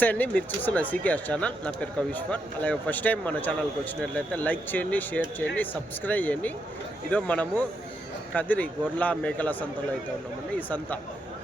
నమస్తే అండి, మీరు చూస్తున్న సీకేఎస్ ఛానల్. నా పేరు కవిశ్వర్. అలాగే ఫస్ట్ టైం మన ఛానల్కి వచ్చినట్లయితే లైక్ చేయండి, షేర్ చేయండి, సబ్స్క్రైబ్ చేయండి. ఇదో మనము కదిరి గొర్రెల మేకల సంతలో అయితే ఉన్నామండి. ఈ సంత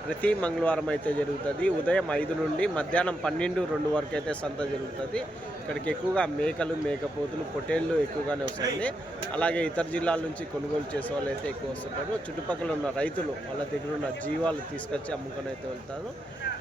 ప్రతి మంగళవారం అయితే జరుగుతుంది. ఉదయం 5 నుండి మధ్యాహ్నం 12-2 వరకు అయితే సంత జరుగుతుంది. ఇక్కడికి ఎక్కువగా మేకలు, మేకపోతులు, పొట్టేళ్ళు ఎక్కువగానే వస్తుంది. అలాగే ఇతర జిల్లాల నుంచి కొనుగోలు చేసే వాళ్ళు అయితే ఎక్కువ వస్తుంటారు. చుట్టుపక్కల ఉన్న రైతులు వాళ్ళ దగ్గర ఉన్న జీవాలు తీసుకొచ్చి అమ్ముకొని అయితే వెళ్తారు.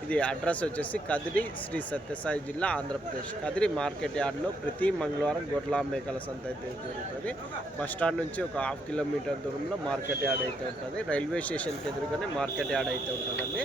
ఇది అడ్రస్ వచ్చేసి కదిరి, శ్రీ సత్యసాయి జిల్లా, ఆంధ్రప్రదేశ్. కదిరి మార్కెట్ యార్డ్లో ప్రతి మంగళవారం గొర్రెల మేకల సంత అయితే జరుగుతుంది. బస్టాండ్ నుంచి ఒక 1/2 కిలోమీటర్ దూరంలో మార్కెట్ యార్డ్ అయితే ఉంటుంది. రైల్వే స్టేషన్కి ఎదురుగానే మార్కెట్ యార్డ్ అయితే ఉంటుందండి.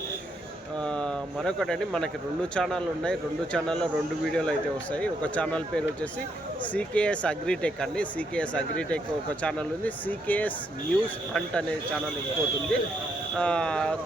మరొకటండి, మనకి 2 ఛానళ్ళు ఉన్నాయి. 2 ఛానల్లో 2 వీడియోలు అయితే వస్తాయి. ఒక ఛానల్ పేరు వచ్చేసి సీకేఎస్ అగ్రిటెక్ అండి. సీకేఎస్ అగ్రిటెక్ ఒక ఛానల్ ఉంది. సీకేఎస్ న్యూస్ హంట్ అనే ఛానల్ ఇంకోటి ఉంది.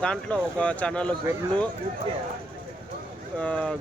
దాంట్లో ఒక ఛానల్లో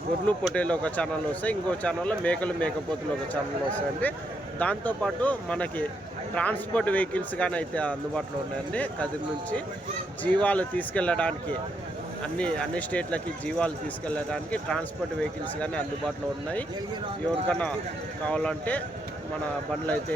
గొర్రెలు పొట్టేలు ఒక ఛానల్ వస్తాయి. ఇంకో ఛానల్లో మేకలు, మేకపోతులు ఒక ఛానల్ వస్తాయండి. దాంతోపాటు మనకి ట్రాన్స్పోర్ట్ వెహికల్స్ కానీ అయితే అందుబాటులో ఉన్నాయండి. కదిరి నుంచి జీవాలు తీసుకెళ్ళడానికి అన్ని స్టేట్లకి జీవాలు తీసుకెళ్ళడానికి ట్రాన్స్పోర్ట్ వెహికల్స్ కానీ అందుబాటులో ఉన్నాయి. ఎవరికైనా కావాలంటే మన బండ్లు అయితే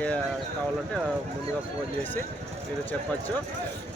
కావాలంటే ముందుగా ఫోన్ చేసి మీరు చెప్పచ్చు.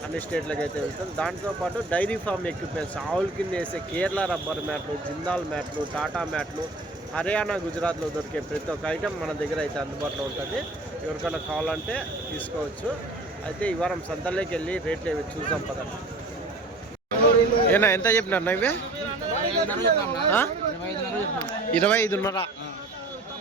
అన్ని స్టేట్లకు అయితే వెళ్తాం. దాంతోపాటు డైరీ ఫామ్ ఎక్విప్మెంట్స్, ఆవుల కింద వేసే కేరళ రబ్బర్ మ్యాట్లు, జిందాల్ మ్యాట్లు, టాటా మ్యాట్లు, హర్యానా, గుజరాత్లో దొరికే ప్రతి ఒక్క ఐటెం మన దగ్గర అయితే అందుబాటులో ఉంటుంది. ఎవరికైనా కావాలంటే తీసుకోవచ్చు. అయితే ఈ వారం సంతలోకి వెళ్ళి రేట్లు ఏవి చూద్దాం పదండి. ఏనా ఎంత చెప్పినారు ఇవే? 25.5.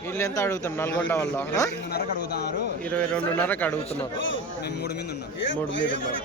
వీళ్ళు ఎంత అడుగుతున్నారు? నల్గొండ వాళ్ళు 22.5కి అడుగుతున్నారు. 3 మీద ఉన్నారు.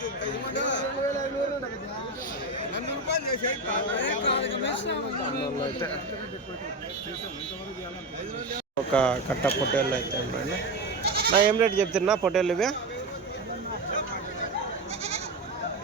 ఒక కట్ట పొట్టేళ్ళు అయితే ఉన్నాయండి. నా ఏం రేటు చెప్తున్నా పొట్టేళ్ళు ఇవే?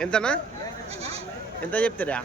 ఎంతనా? ఎంత చెప్తారా?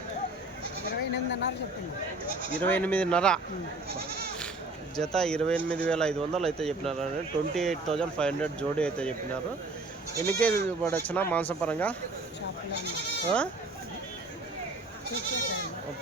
28.5. జత 28,500 అయితే చెప్పినారు. 28,500 జోడీ అయితే చెప్పినారు. ఎన్ని కేజీలు పడొచ్చునా మాంసపరంగా?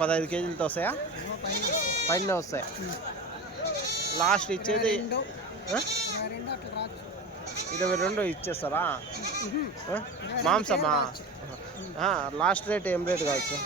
15 కేజీలతో వస్తాయా? పైన వస్తాయి. లాస్ట్ ఇచ్చేది 22 ఇచ్చేస్తారా? మాంసమా? లాస్ట్ రేట్ ఏం రేట్ కావచ్చు?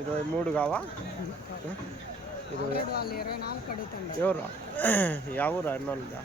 23 కావా? 24 ఎవరు? ఎవరు అన్నోళ్ళుగా?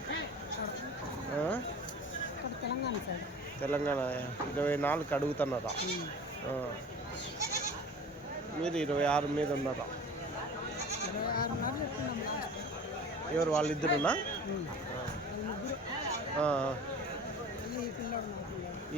తెలంగాణ 24కి అడుగుతున్నారా? మీరు 26 మీద ఉన్నారా? ఎవరు వాళ్ళిద్దరునా?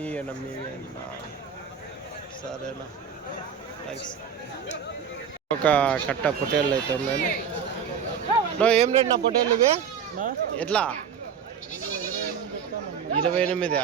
ఈయన మీనా? సరేనా, థ్యాంక్స్. ఒక కట్ట పొట్టేళ్ళు అయితే ఉన్నాయండి. ఏం రేట్ నా పొట్టేళ్ళు ఇవి? ఎట్లా? 28.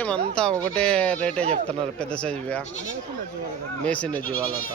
ఏమంతా ఒకటే రేటే చెప్తున్నారు? పెద్ద సైజు మేసిన జీవాలంట.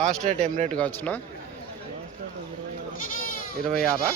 లాస్ట్ రేట్ ఏం రేట్ కావచ్చునా? 26.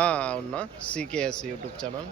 అవునా? CKS YouTube channel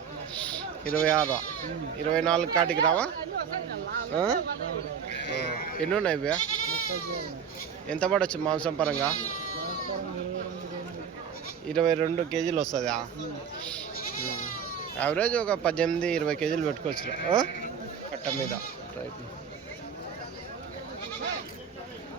26. 24 కాటికి రావా? ఎన్ని ఉన్నాయి ఇవి? ఎంత పడవచ్చు మాంసం పరంగా? 22 కేజీలు వస్తుందా? యావరేజ్ ఒక 18-20 కేజీలు పెట్టుకోవచ్చు కట్ట మీద. Right,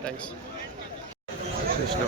thanks. కృష్ణ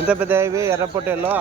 ఎంత పెద్ద ఇవి ఎర్ర పొట్టేళ్ళు?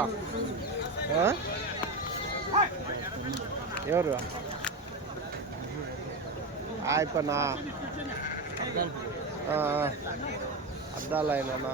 ఎవరు? ఆయపనా? అద్దాలు అయినా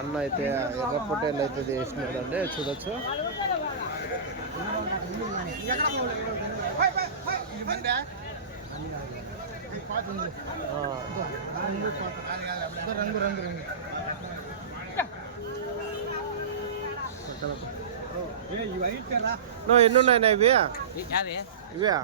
అన్న అయితే ఎర్ర పొట్టేళ్ళు అయితే వేసినాడండి. చూడొచ్చు. ఎన్ని ఉన్నాయినా ఇవి? ఇవే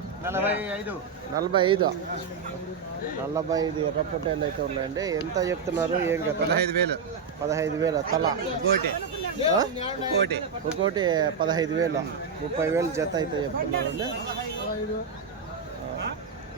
45. 45 ఎర్ర పొట్టేళ్ళు అయితే ఉన్నాయండి. ఎంత చెప్తున్నారు? ఏం కదా? 15,000 తల. ఒక్కోటి 15,000. 30,000 జత అయితే చెప్తున్నారండి.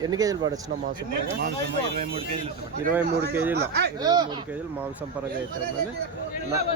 ఎన్ని కేజీలు పడొచ్చిన మాంసం పరంగా? 23 కేజీలు. 23 కేజీలు. 23 కేజీలు మాంసం పరంగా అయితే ఉన్నది.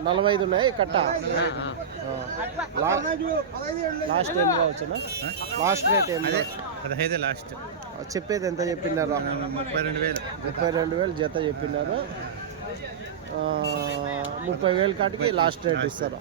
45 ఉన్నాయి కట్ట. లాస్ట్ ఏం కావచ్చునా? లాస్ట్ రేట్ ఏం? 15 లాస్ట్. చెప్పేది ఎంత చెప్పినారు? 32,000. 32,000 జత చెప్పినారు. 30,000 కాటికి లాస్ట్ రేట్ ఇస్తారు.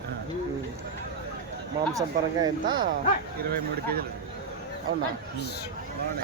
మాంసం పరంగా ఎంత? 23 కేజీలు. అవునా?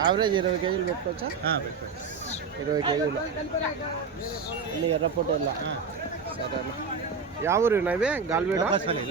యావరేజ్ 20 కేజీలు పెట్టుకోవచ్చా? 20 కేజీలు. అన్ని ఎర్రపొట్టేళ్ళ. సరేనా? యా ఊరు నవే? గాల్వీడ, Lokospalli.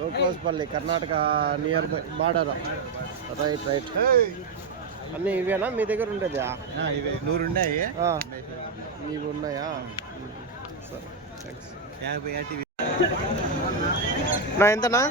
Lokospalli Karnataka near by border. Right right. అన్నీ ఇవేనా మీ దగ్గర ఉండేది? ఇవే 100 ఉన్నాయి. ఇవి ఉన్నాయా? సరే థ్యాంక్స్. 50 నా ఎంతనా?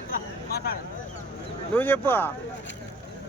నువ్వు చెప్పు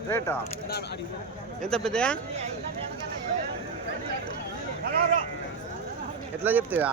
రేటా ఎంత పెద్ద? ఎట్లా చెప్తావా?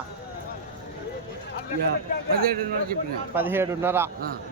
17,500 చెప్పిన. 17,500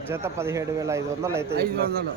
జత. 17,500 అయితే. 500.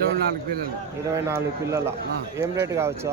24 పిల్లలు. 24 పిల్లల. ఏం రేటు కావచ్చు?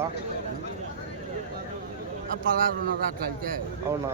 16,500 అట్లా అయితే. అవునా?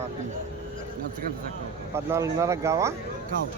14,500 కావా? కావు.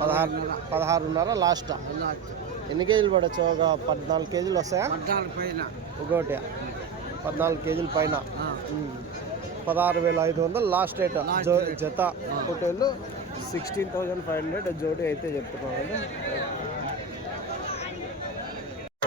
16,500 లాస్ట్. ఎన్ని కేజీలు పడవచ్చు? ఒక 14 కేజీలు వస్తాయా? 14 పైన ఒకటి. 14 కేజీల పైన. 16,500 లాస్ట్ రేట్ జత. పొట్టేళ్ళు 16,500 జోడి అయితే చెప్తున్నాను.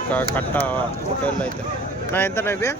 ఒక కట్ట పొట్టేళ్ళు అయితే నా ఎంతనా ఇవి?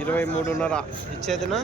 23,500. ఇచ్చేదినా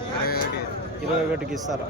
21కి ఇస్తారా?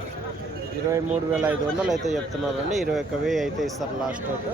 23,500 అయితే చెప్తున్నారండి. 21,000 అయితే ఇస్తారు లాస్ట్ రేట్.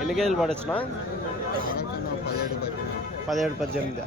ఎన్ని కేజీలు పడొచ్చునా? 17-18.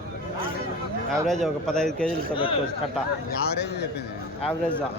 యావరేజ్ ఒక 15 కేజీలతో పెట్టుకోవచ్చు కట్ట. యావరేజా?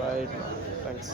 Right thanks.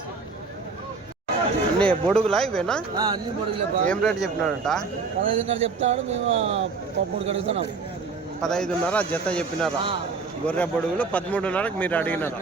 అన్నీ బొడుగులా ఇవేనా? అన్ని బొడుగులే. ఏం రేట్ చెప్పినాడంట? 15,500 చెప్తాడు. మేము 13 కడుగుతున్నాం. 15,500 జత చెప్పినారా? గొర్రె బొడుగులు 13,500కి మీరు అడిగినారు.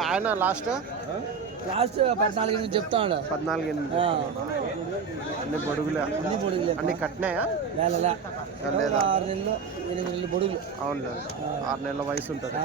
ఆయన లాస్ట్ 14,000 చెప్తాడు. 14,000. అన్ని బొడుగులే. అన్ని కట్టినాయా? లేదా 6 నెలలు 8 నెలలు బొడుగులు. అవునులే. 6 నెలల వయసు ఉంటుంది.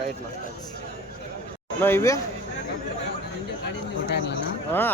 రైట్ నా థ్యాంక్స్. ఇవి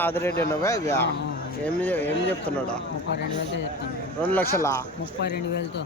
అది రేట్ ఏనావా ఇవి? ఏం చెప్తున్నాడా? 2 లక్షలా? 32,000తో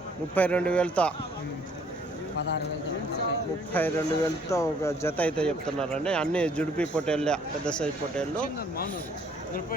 32,000తో ఒక జత అయితే చెప్తున్నారండి. అన్ని జుడిపి పొట్టేళ్ళే, పెద్ద సైజ్ పొట్టేళ్ళు.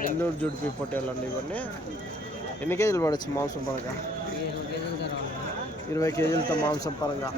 నెల్లూరు జుడిపి పొట్టేళ్ళు అండి ఇవన్నీ. ఎన్ని కేజీలు పడవచ్చు మాంసం పరంగా? 20 కేజీలతో మాంసం పరంగా.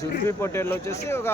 జుడిపి పొట్టేళ్ళు వచ్చేసి ఒక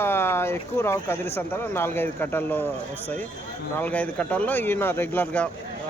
ఎక్కువ రావు. కదిరి సంతలో 4-5 కట్టల్లో వస్తాయి. 4-5 కట్టల్లో ఈయన రెగ్యులర్గా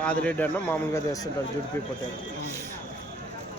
ఆదిరెడ్డి అన్న మామూలుగా చేస్తుంటారు జుడిపి పొట్టేళ్ళు.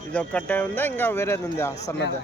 ఇది ఒక కట్టే ఉందా? ఇంకా వేరేది ఉందా సన్నది?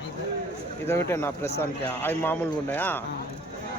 ఇదొకటే నా ప్రస్తుతానికి. అవి మామూలుగా ఉన్నాయా?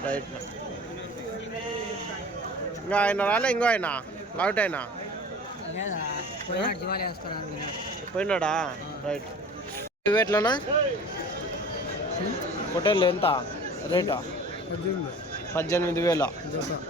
రైట్. ఇంకా ఆయన రాలే? ఇంకో ఆయన లావుట్ అయినా పోయినాడా? రైట్. ఇవి ఎట్లనా పొట్టేళ్ళు ఎంత రేటా? 18,000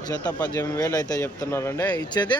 జత. 18,000 అయితే చెప్తున్నారండి. ఇచ్చేది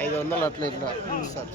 500 అట్లా ఇట్లా సార్.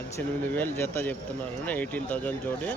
18,000 జత చెప్తున్నారు. 18,000 జోడి.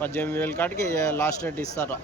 18,000 కాటికి లాస్ట్ రేట్ ఇస్తారు.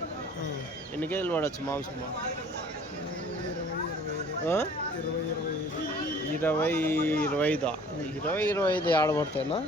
ఎన్ని కేజీలు పడవచ్చు మాంసం? 20-25 ఆడబడతాయినా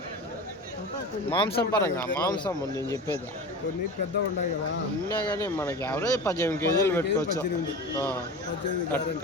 మాంసం పరంగా? మాంసం నేను చెప్పేది కొన్ని పెద్ద ఉన్నాయి కదా, ఉన్నా కానీ మనకి యావరేజ్ 18 కేజీలు పెట్టుకోవచ్చు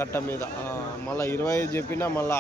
కట్ట మీద. మళ్ళీ 25 చెప్పినా మళ్ళా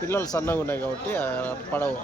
పిల్లలు సన్నగా ఉన్నాయి కాబట్టి పడవు.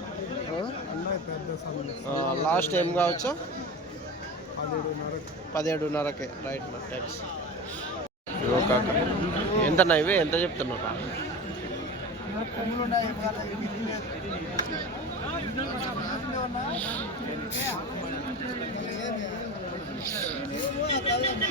లాస్ట్ ఏం కావచ్చు? 17,500కే. రైట్ నా ట్యాక్స్. ఎంతన్నా ఇవి? ఎంత చెప్తున్నారా?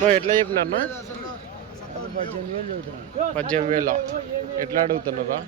నువ్వు ఎట్లా చెప్పినా? 18,000 ఎట్లా అడుగుతున్నారా?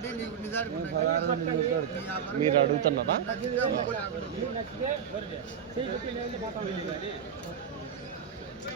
మీరు అడుగుతున్నారా?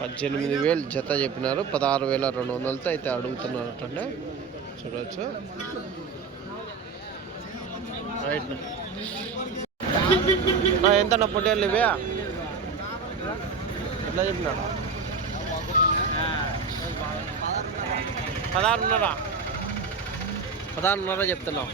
18,000 జత చెప్పినారు. 16,200తో అయితే అడుగుతున్నారటండి. చూడవచ్చు. రైట్ ఎంత నా పొట్టేళ్ళు ఇవే ఎట్లా చెప్పినాడు? 16,500 చెప్తున్నావు.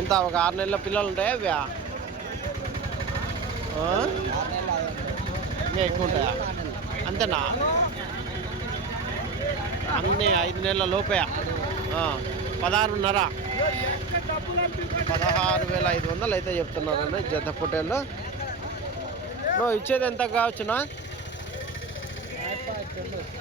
ఎంత ఒక 6 నెలల పిల్లలు ఉంటాయా ఇవే? ఇంకా ఎక్కువ ఉంటాయా? అంతేనా? అన్నీ 5 నెలల లోపే. 16,500 16,500 అయితే చెప్తున్నారండి జత పొట్టేళ్ళు. నువ్వు ఇచ్చేది ఎంత కావచ్చునా?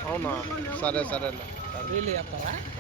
అవునా? సరే సరేలే.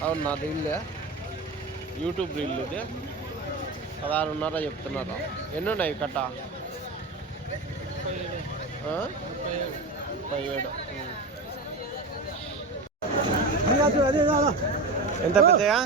అవునా? రీల్లే, యూట్యూబ్ రీల్ ఇది. 16,500 చెప్తున్నారు. ఎన్ని ఉన్నాయి కట్ట? 37. ఎంత పెద్దయా?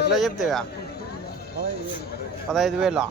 ఎట్లా చెప్తావా? 15,000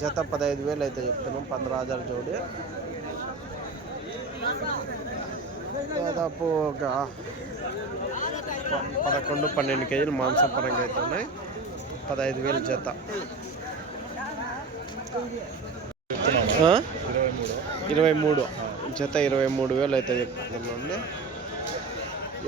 జత. 15,000 అయితే చెప్తున్నాం. 15,000 జోడి. దాదాపు ఒక 11-12 కేజీలు మాంసం పరంగా అయితే ఉన్నాయి. 15,000 జత. 23 జత. 23,000 అయితే చెప్తున్నాండి.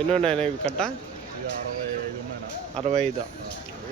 ఎన్ని ఉన్నాయి ఇవి కట్ట? 65.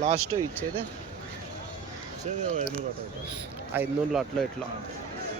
లాస్ట్ ఇచ్చేది 500 అట్లా ఇట్లా.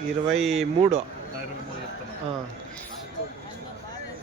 23.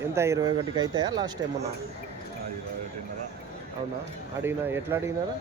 ఎంత? 21కి అవుతాయా లాస్ట్ ఏమన్నా? అవునా? అడిగినా ఎట్లా అడిగినారా?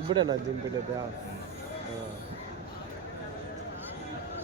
ఇప్పుడేనా దింపలేదా?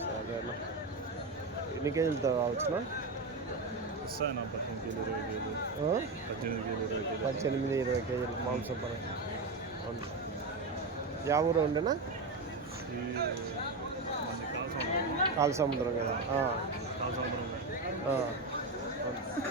సరేనా? ఎన్ని కేజీలతో కావచ్చునా? 18-20 కేజీలు మాంసం పరంగా. యా ఊరు ఉండేనా? కాళసముద్రం కదా.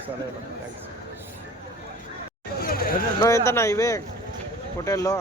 సరేనా? థ్యాంక్స్. నువ్వు ఎంతనా ఇవే హోటల్లో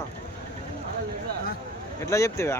ఎట్లా చెప్తావా?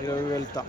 20,000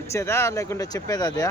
ఇచ్చేదా లేకుంటే చెప్పేదా? అదే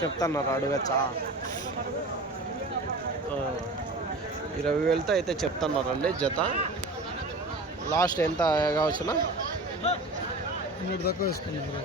చెప్తున్నారు. అడగచ్చా? 20,000తో అయితే చెప్తున్నారండి జత. లాస్ట్ ఎంత కావచ్చునా? 200 తక్కువ వేసుకున్నారు.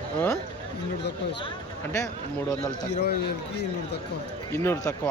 200 తక్కువ వేసుకున్నారు అంటే 300 తక్కువ. 20,000కి 200 తక్కువ. 200 తక్కువ.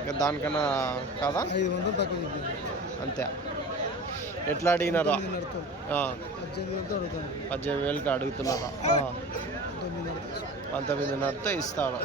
ఇంకా దానికన్నా కాదా? 500 తక్కువ చెప్పింది అంతే. ఎట్లా అడిగినారో? 18,000కి అడుగుతున్నారా? 19,500తో ఇస్తారు.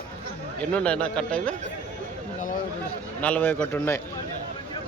ఎన్ని ఉన్నాయి నా కట్ట? ఇవి 41 ఉన్నాయి.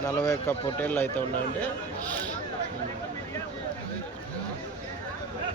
41 పొట్టేళ్ళు అయితే ఉన్నాయండి.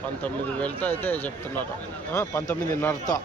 19,000తో అయితే చెప్తున్నారు. 19,500తో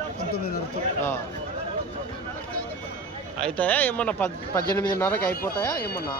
అవుతాయా ఏమన్నా? 18,500కి అయిపోతాయా ఏమన్నా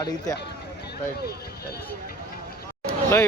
అడిగితే? రైట్.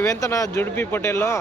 ఇవెంతనా జుడిపి పొట్టేళ్ళు?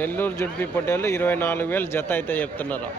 నెల్లూరు జుడిపి పొట్టేళ్ళు 24,000 జత అయితే చెప్తున్నారు.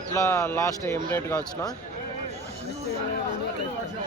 ఎట్లా లాస్ట్ ఏం రేట్ కావచ్చునా?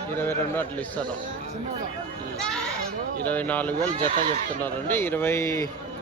22 అట్లా ఇస్తారు. 24,000 జత చెప్తున్నారండి.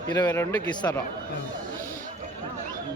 22కి ఇస్తారు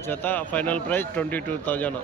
జత. Final price 22,000.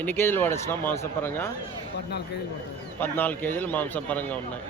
ఎన్ని కేజీలు పడచ్చునా మాంసపరంగా? 14 కేజీలు మాంసపరంగా ఉన్నాయి.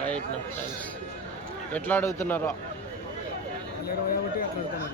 రైట్. థ్యాంక్స్. ఎట్లా అడుగుతున్నారో?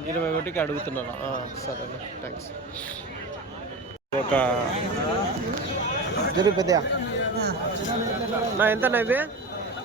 21కి అడుగుతున్నారా? సరే. థ్యాంక్స్. ఒక జరిగిపోతాయా నా? ఎంతనా ఇవి?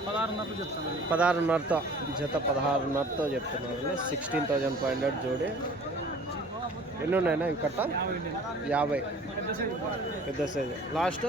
16,500తో జత. 16,500తో చెప్తున్నాను. 16,500 జోడి. ఎన్ని ఉన్నాయినా ఇవి కట్ట? 50 పెద్ద సైజు. లాస్ట్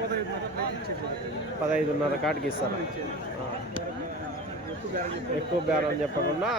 15,500 కాటికి ఇస్తారు. ఎక్కువ బేరం చెప్పకుండా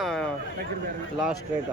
లాస్ట్ రేట్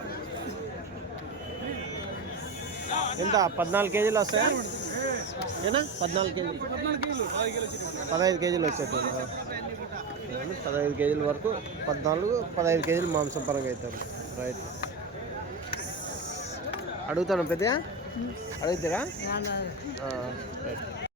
ఎంత? 14 కేజీలు వస్తాయా? ఏనా 14 కేజీలు 15 కేజీలు వచ్చేది 15 కేజీల వరకు 15 కేజీలు మాంసం పరంగా అవుతుంది. రైట్ అడుగుతాను పెద్దగా అడుగుతారా?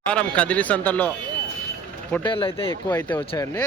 వారం కదిరి సంతలో పొట్టేళ్ళు అయితే ఎక్కువ అయితే వచ్చాయండి.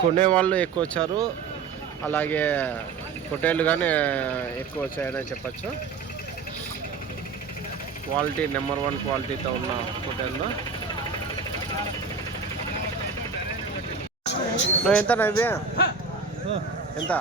కొనేవాళ్ళు ఎక్కువ వచ్చారు, అలాగే పొట్టేళ్ళు కానీ ఎక్కువ వచ్చాయని చెప్పచ్చు. క్వాలిటీ నెంబర్ 1 క్వాలిటీతో ఉన్న పొట్టేళ్ళు. నువ్వు ఎంత ఇవి ఎంత?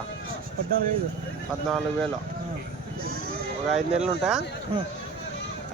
14,000. ఒక 5 నెలలు ఉంటాయా?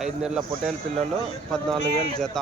5 నెలల పొట్టేలు పిల్లలు 14,000 జత,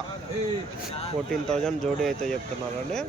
14,000 జోడీ అయితే చెప్తున్నారండి.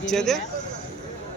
ఇచ్చేది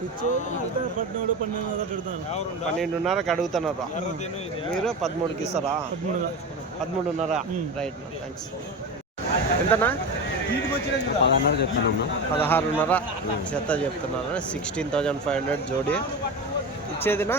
12,500కి అడుగుతున్నారు. మీరు 13కి ఇస్తారా? 13,500. Right, thanks. ఎంతనా? 16,500 జత చెప్తున్నారు. 16,500 జోడీ. ఇచ్చేదినా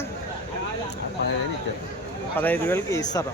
15,000కి ఇస్తారు.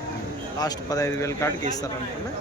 లాస్ట్ 15,000 కాడికి ఇస్తారు అనుకున్నా.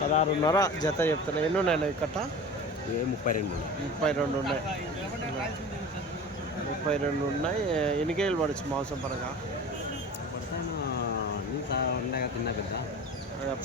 16,500 జత చెప్తున్నా. ఎన్ని ఉన్నాయి కట్ట? 32 ఉన్నాయి. 32 ఉన్నాయి. ఎన్ని కేజీలు పడచ్చు మాంసం పరంగా?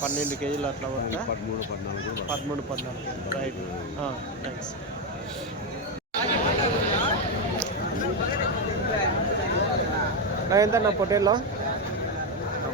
12 కేజీలు అట్లా పడతా. 13, 14. Right, thanks. ఎంత నా పొట్టేల్లో?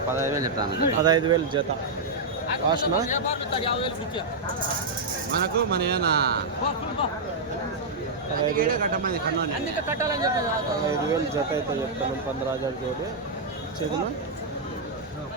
15,000 చెప్తాను. 15,000 జత. లాస్ట్ మనకు మన 15,000 జత అయితే చెప్తాను. 15,000 జోడి. చదివిన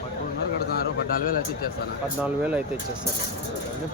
13,500 కడుతున్నారు. 14,000 అయితే ఇచ్చేస్తాను. 14,000 అయితే ఇచ్చేస్తాను.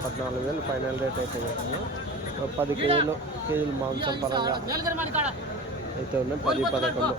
14,000 ఫైనల్ రేట్ అయితే చెప్తాను. 10 కేజీలు మాంసం పరంగా అయితే ఉన్నాయి. 10, 11